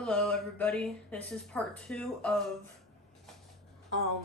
Hello everybody, this is part 2 of, I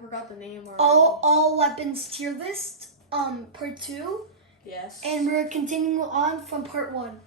forgot the name already. All weapons tier list, part 2. Yes. And we're continuing on from part 1.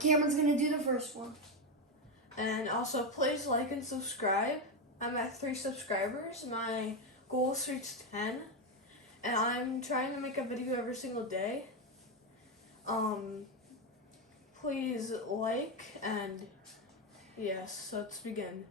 Cameron's gonna do the first one. And also please like and subscribe. I'm at 3 subscribers. My goal is to reach 10. And I'm trying to make a video every single day. Please like and yes, let's begin.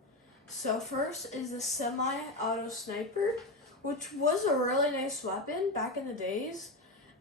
So first is the semi-auto sniper, which was a really nice weapon back in the days.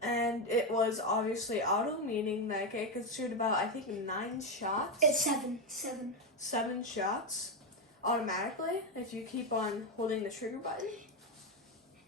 And it was obviously auto, meaning that it could shoot about, I think, 9 shots. It's 7. 7 shots automatically if you keep on holding the trigger button.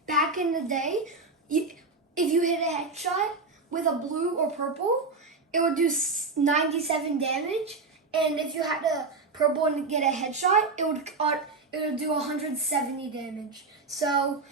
Back in the day, if you hit a headshot with a blue or purple, it would do 97 damage. And if you had a purple and get a headshot, it would do 170 damage. So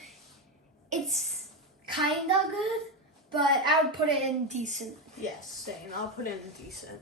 it's kinda good, but I would put it in decent. Yes, same. I'll put in decent.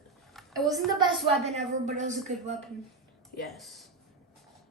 It wasn't the best weapon ever, but it was a good weapon. Yes.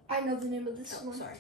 I know the name of this one. Sorry.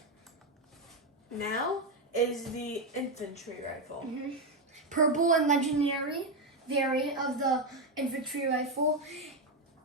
Now is the infantry rifle. Mm-hmm. Purple and legendary variant of the infantry rifle.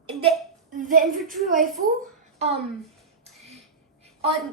The infantry rifle,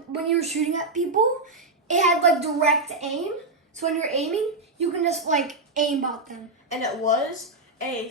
when you were shooting at people, it had like direct aim. So when you're aiming, you can just like aim at them. And it was a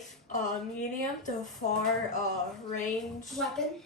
medium to far range weapon.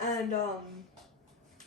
And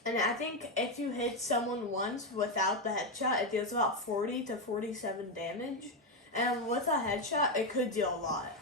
I think if you hit someone once without the headshot, it deals about 40 to 47 damage. And with a headshot, it could deal a lot.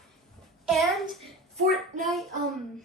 And Fortnite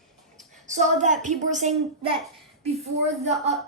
saw that people were saying that before the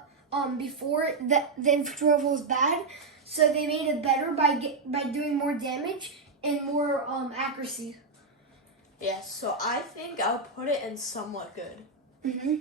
infantry rifle was bad, so they made it better by doing more damage and more accuracy. Yes, so I think I'll put it in somewhat good. Mm-hmm.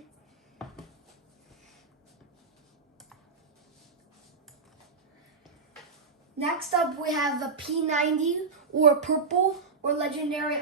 Next up, we have the P90 or purple or legendary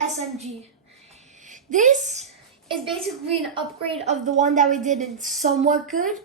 SMG. This is basically an upgrade of the one that we did in somewhat good.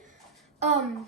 The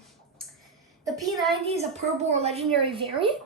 P90 is a purple or legendary variant.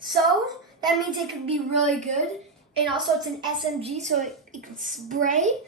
So that means it could be really good. And also it's an SMG, so it can spray.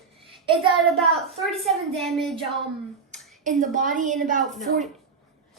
It did about 37 damage in the body and about 40.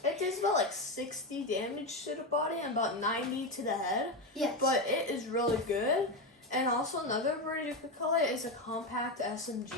It does about like 60 damage to the body and about 90 to the head. Yes. But it is really good. And also another word you could call it is a compact SMG.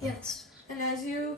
Yes. And as you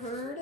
heard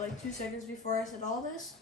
like 2 seconds before I said all this,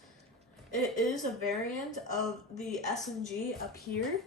it is a variant of the SMG up here.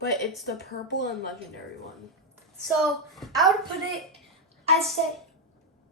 But it's the purple and legendary one. So I would put it, I say,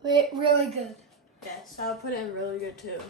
really good. Yes, I would put it in really good too.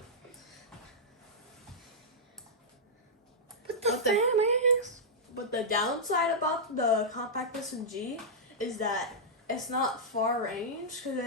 But the downside about the compact SMG is that it's not far range. Because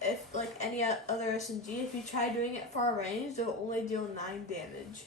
if like any other SMG, if you try doing it far range, it'll only deal 9 damage.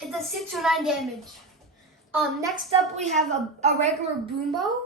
It does 6 or 9 damage. Next up we have a regular boom bow.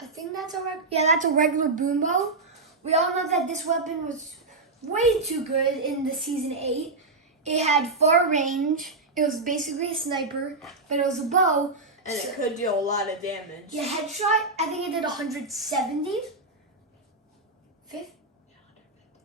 I think that's that's a regular boom bow. We all know that this weapon was way too good in the season 8. It had far range. It was basically a sniper, but it was a bow. And it could deal a lot of damage. Yeah, headshot, I think it did 170.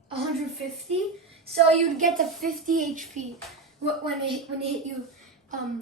150. So you'd get to 50 HP when it hit you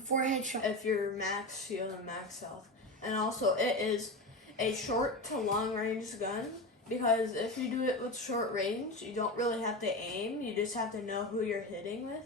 for a headshot. If you're max shield and max health. And also it is a short to long range gun, because if you do it with short range, you don't really have to aim, you just have to know who you're hitting with.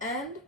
And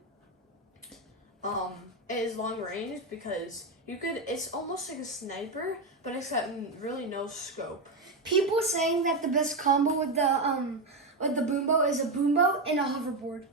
it is long range because it's almost like a sniper, but it's got really no scope. People saying that the best combo with the boom bow is a boom bow and a hoverboard.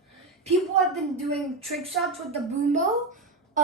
People have been doing trick shots with the boom bow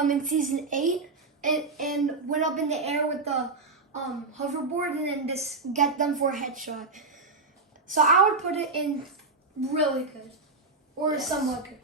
in season 8 and went up in the air with the hoverboard and then just get them for a headshot. So I would put it in really good or somewhat good.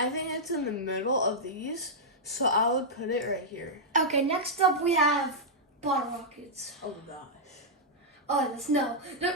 I think it's in the middle of these. So I would put it right here. Okay, next up we have bottle rockets. Oh gosh. Oh,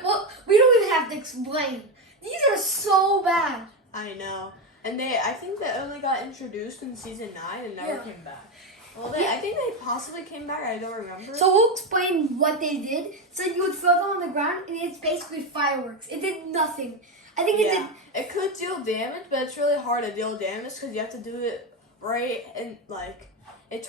well, we don't even have to explain. These are so bad. I know. And I think they only got introduced in season 9 and never came back. Well, I think they possibly came back. I don't remember. So we'll explain what they did. So you would throw them on the ground, and it's basically fireworks. It did nothing. I think it did. It could deal damage, but it's really hard to deal damage because you have to do it right and like it's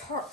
hard.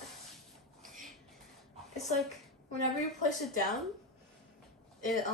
It's like whenever you place it down, it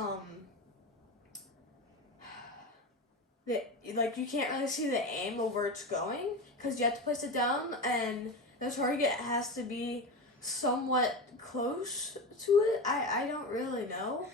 like you can't really see the aim of where it's going because you have to place it down and the target has to be somewhat close to it. I don't really know.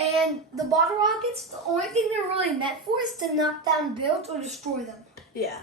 And the bottle rockets, the only thing they're really meant for is to knock down builds or destroy them. Yeah.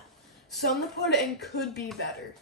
So I'm gonna put it in could be better.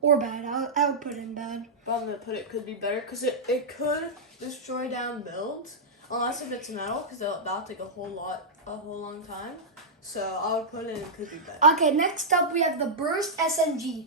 Or bad. I would put it in bad. But I'm gonna put it could be better because it could destroy down builds unless if it's metal because that'll take a whole long time. So I would put it in could be better. Okay, next up we have the Burst SMG.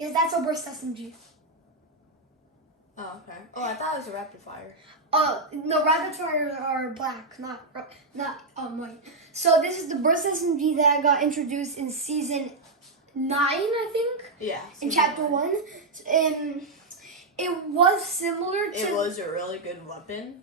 That's a Burst SMG. Oh, okay. Oh, I thought it was a rapid fire. No, rapid fire are black, not white. So this is the Burst SMG that got introduced in season 9, I think. Yeah. In chapter 1, it was similar to. It was a really good weapon.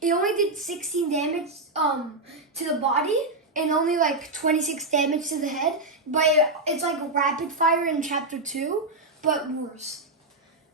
It only did 16 damage to the body and only like 26 damage to the head. But it's like a rapid fire in chapter 2, but worse.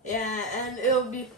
Yeah, and it'll be.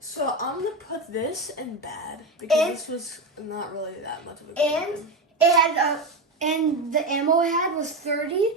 So I'm gonna put this in bad because this was not really that much of a good weapon. It had and the ammo it had was 30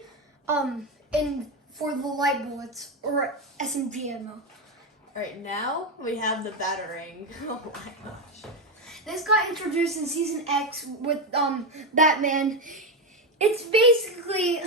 in for the light bullets or SMG ammo. Alright, now we have the batarang. Oh my gosh. This got introduced in season X with Batman. It's basically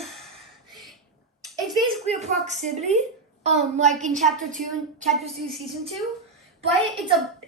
a proximity, like in chapter 2 season 2, but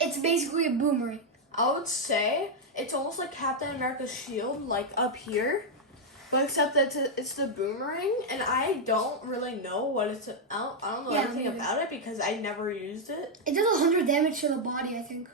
it's basically a boomerang. I would say it's almost like Captain America's shield, like up here, but except that it's the boomerang, and I don't really know what it's. I don't know anything about it because I never used it. It does 100 damage to the body, I think,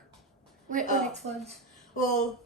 when it explodes. Well,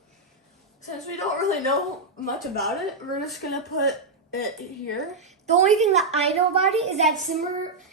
since we don't really know much about it, we're just gonna put it here. The only thing that I know about it is that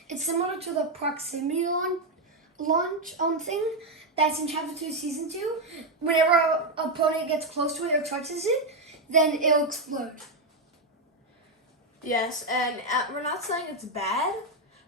it's similar to the proximity launch thing that's in chapter 2 season 2. Whenever an opponent gets close to it or touches it, then it'll explode. Yes, and we're not saying it's bad,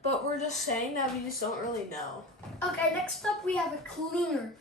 but we're just saying that we just don't really know. Okay, next up we have a clinger.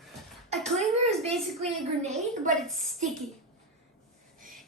A clinger is basically a grenade, but it's sticky.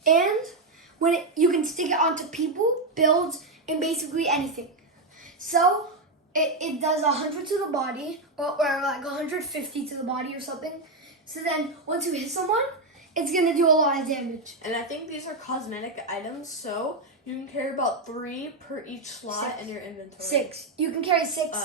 And you can stick it onto people, builds, and basically anything. So it does 100 to the body, or like 150 to the body or something. So then once you hit someone, it's gonna do a lot of damage. And I think these are cosmetic items, so you can carry about 3 per each slot in your inventory. 6. You can carry 6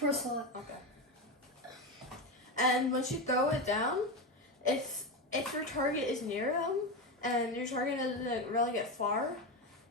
per slot. Okay. And once you throw it down, if your target is near them and your target doesn't really get far,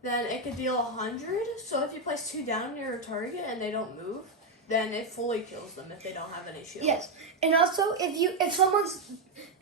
then it could deal 100. So if you place 2 down near your target and they don't move, then it fully kills them if they don't have any shield. Yes, and also if someone's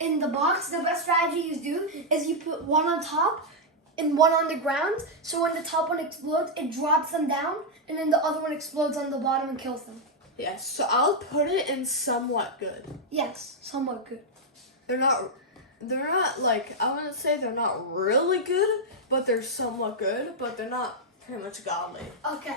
in the box, the best strategy you do is you put one on top and one on the ground. So when the top one explodes, it drops them down, and then the other one explodes on the bottom and kills them. Yes, so I'll put it in somewhat good. Yes, somewhat good. They're not like, I wouldn't say they're not really good, but they're somewhat good, but they're not pretty much godly. Okay,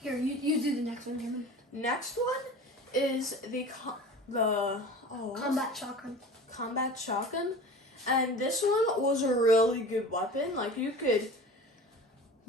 here, you do the next one, Damon. Next one is the combat shotgun. Combat shotgun, and this one was a really good weapon. Like you could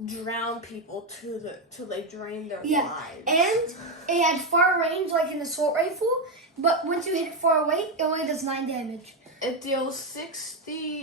drown people till they drain their lives. And it had far range like an assault rifle, but once you hit it far away, it only does 9 damage. It deals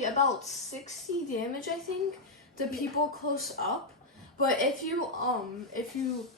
about 60 damage, I think, to people close up. But if you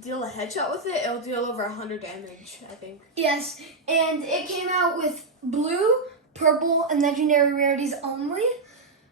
deal a headshot with it, it'll deal over 100 damage, I think. Yes, and it came out with blue, purple, and legendary rarities only.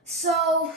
So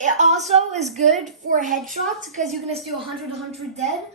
it also is good for headshots because you can just do 100 dead.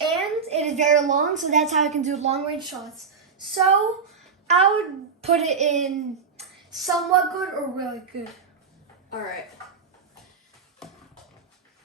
And it is very long, so that's how I can do long range shots. So I would put it in somewhat good or really good. Alright.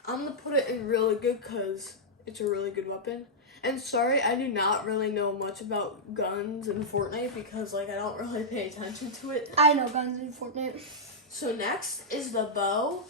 I'm gonna put it in really good because it's a really good weapon. And sorry, I do not really know much about guns in Fortnite because I don't really pay attention to it. I know guns in Fortnite. So next is the bow.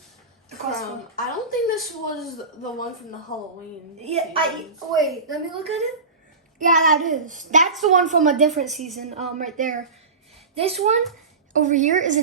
Crossbow. I don't think this was the one from the Halloween. Yeah, seasons. wait, let me look at it. Yeah, that is. That's the one from a different season, right there. This one over here is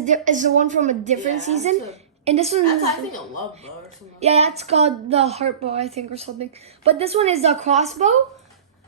the one from a different season. And this one That's, is, I think, a love bow or something. yeah, that's called the heart bow, I think, or something. But this one is the crossbow,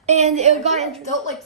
and it got dealt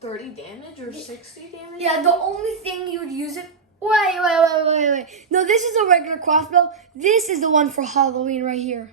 30 damage or 60 damage. Yeah, the only thing you would use it. Wait. No, this is a regular crossbow. This is the one for Halloween right here.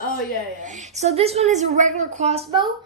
Oh yeah. So this one is a regular crossbow.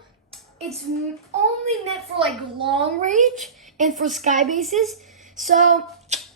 It's only meant for long range and for sky bases. So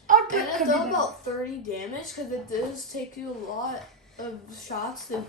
I'd put And it dealt about 30 damage because it does take you a lot of shots to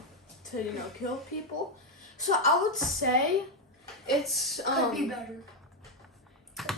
kill people. So I would say it's could be better.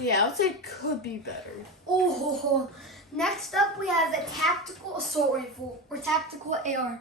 Yeah, I would say it could be better. Oh, next up we have the tactical assault rifle or tactical AR.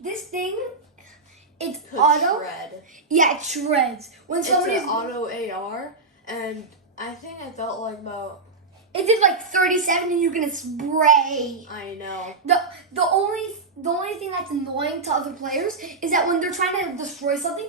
This thing, it's Could auto. shred. Yeah, it shreds. When It's somebody's an auto AR, and I think I felt about. it did 37, and you're gonna spray. I know. The only thing that's annoying to other players is that when they're trying to destroy something,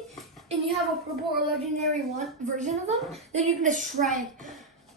and you have a purple or legendary one version of them, then you're gonna shred.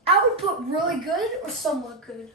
I would put really good or somewhat good.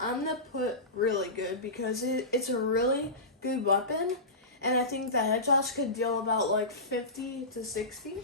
I'm gonna put really good because it's a really good weapon, and I think the headshots could deal about 50 to 60.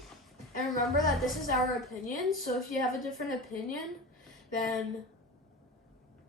And remember that this is our opinion, so if you have a different opinion, then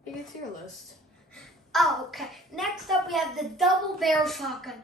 it gets your list. Oh, okay. Next up, we have the double barrel shotgun.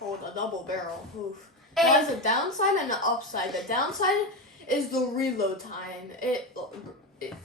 Oh, the double barrel. Oof. And- That has a downside and an upside. The downside is the reload time.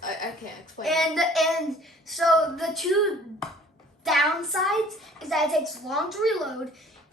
I can't explain. And so the two downsides is that it takes long to reload,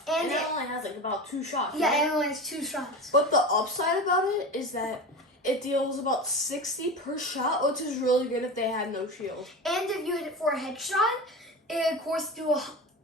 And and it only has about 2 shots. yeah, right? it only has 2 shots. But the upside about it is that it deals about 60 per shot, which is really good if they had no shield. And if you hit it for a headshot, it of course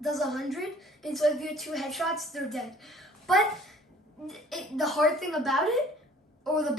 does 100. And so if you hit 2 headshots, they're dead. But the hard thing about it, or the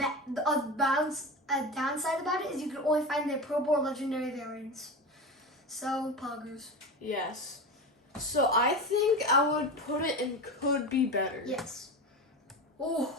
downside about it, is you can only find the purple or legendary variants. So poggers. Yes. So I think I would put it in could be better. Yes. Oh.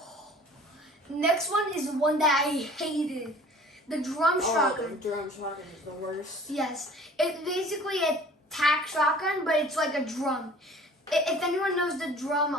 Next one is the one that I hated. The drum shotgun. The drum shotgun is the worst. Yes. It's basically a tack shotgun, but it's like a drum. If anyone knows the drum,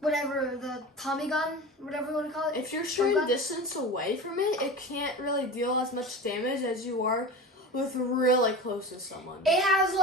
whatever, the Tommy gun, whatever you want to call it. If you're Drum shooting gun? distance away from it, it can't really deal as much damage as you are with really close to someone. It has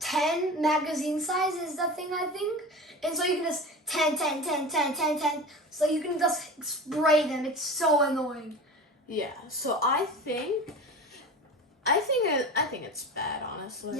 10 magazine size is the thing, I think. And so you can just 10. So you can just spray them. It's so annoying. Yeah. So I think it's bad, honestly.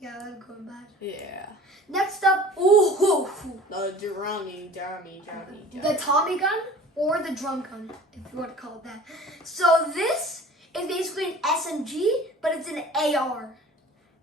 Yeah, I'm going bad. Yeah. Next up, ooh, The drummy. the Tommy gun or the drum gun, if you want to call it that. So this is basically an SMG, but it's an AR.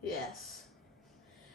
Yes.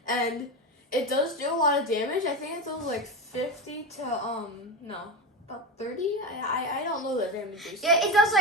And it does do a lot of damage. I think it does 50 to about 30. I don't know the damage. Yeah, it does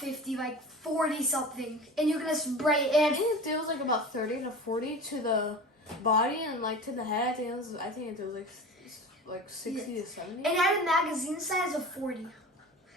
50, 40 something, and you're gonna spray I it. think it deals about 30 to 40 to the body and to the head. I think it deals 60 to 70. It had a magazine size of 40.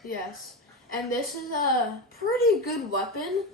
Yes. And this is a pretty good weapon.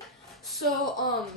So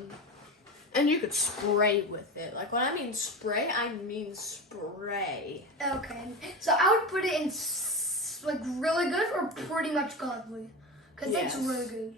and you could spray with it. When I mean spray, I mean spray. Okay, so I would put it in really good or pretty much godly, because Yes. it's really good.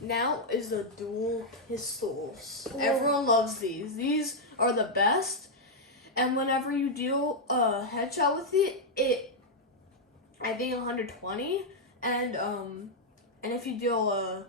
Now is the dual pistols. Oh. Everyone loves these. These are the best. And whenever you do a headshot with it, I think 120. and if you do a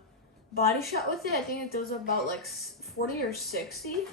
body shot with it, I think it does about like 40 or 60.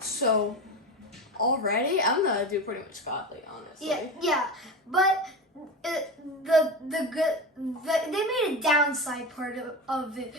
So already, I'm gonna do pretty much godly, honestly. Yeah, but they made a downside part of it.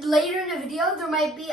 Later in the video, there might be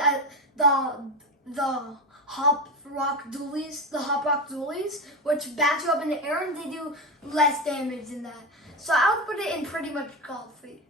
the hop rock dualies, which bounce you up in the air and they do less damage than that. So I would put it in pretty much godly,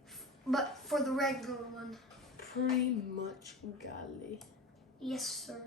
but for the regular one. Pretty much godly. Yes, sir.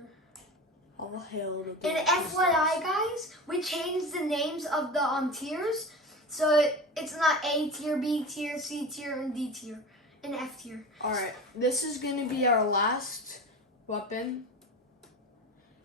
All hail the And FYI, guys, we changed the names of the tiers, so it's not A tier, B tier, C tier, and D tier, and F tier. All right, this is gonna be our last weapon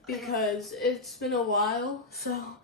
because it's been a while. So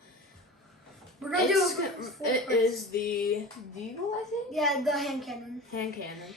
We're gonna it is the Deagle, I think. Yeah, the hand cannon. Hand cannon.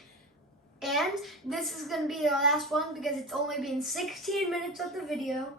And this is gonna be our last one because it's only been 16 minutes of the video.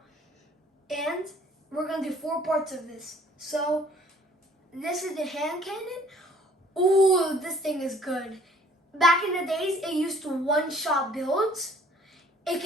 And we're gonna do 4 parts of this. So this is the hand cannon. Ooh, this thing is good. Back in the days, it used to one-shot builds. It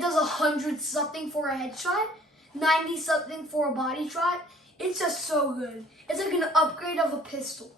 does 100 something for a headshot, 90 something for a body shot. It's just so good. It's like an upgrade of a pistol.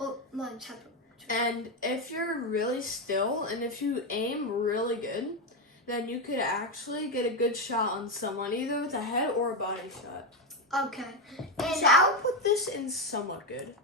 Oh, not chapter. And if you're really still and if you aim really good, then you could actually get a good shot on someone, either with a head or a body shot. Okay. And So I'll put this in somewhat good.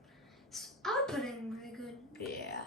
I would put it in really good. Yeah.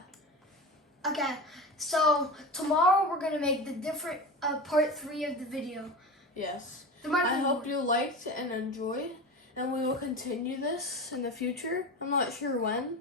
Okay, so tomorrow we're gonna make the different part 3 of the video. Yes. There might be I hope more. you liked and enjoyed, and we will continue this in the future. I'm not sure when.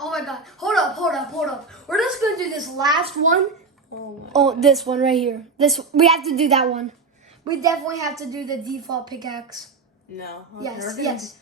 Oh my god, hold up. We're just gonna do this last one. Oh my. This one right here. We have to do that one. We definitely have to do the default pickaxe. No. Yes.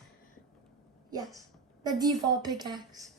The default pickaxe.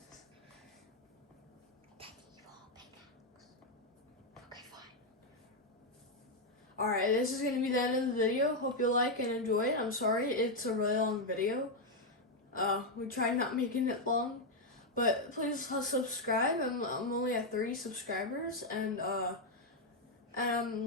Okay, fine. Alright, this is going to be the end of the video. Hope you like and enjoy it. I'm sorry, it's a really long video. We tried not making it long. But please subscribe. I'm only at 30 subscribers. And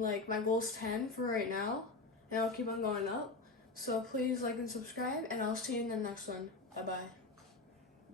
like, my goal's 10 for right now. And I'll keep on going up. So please like and subscribe. And I'll see you in the next one. Bye-bye.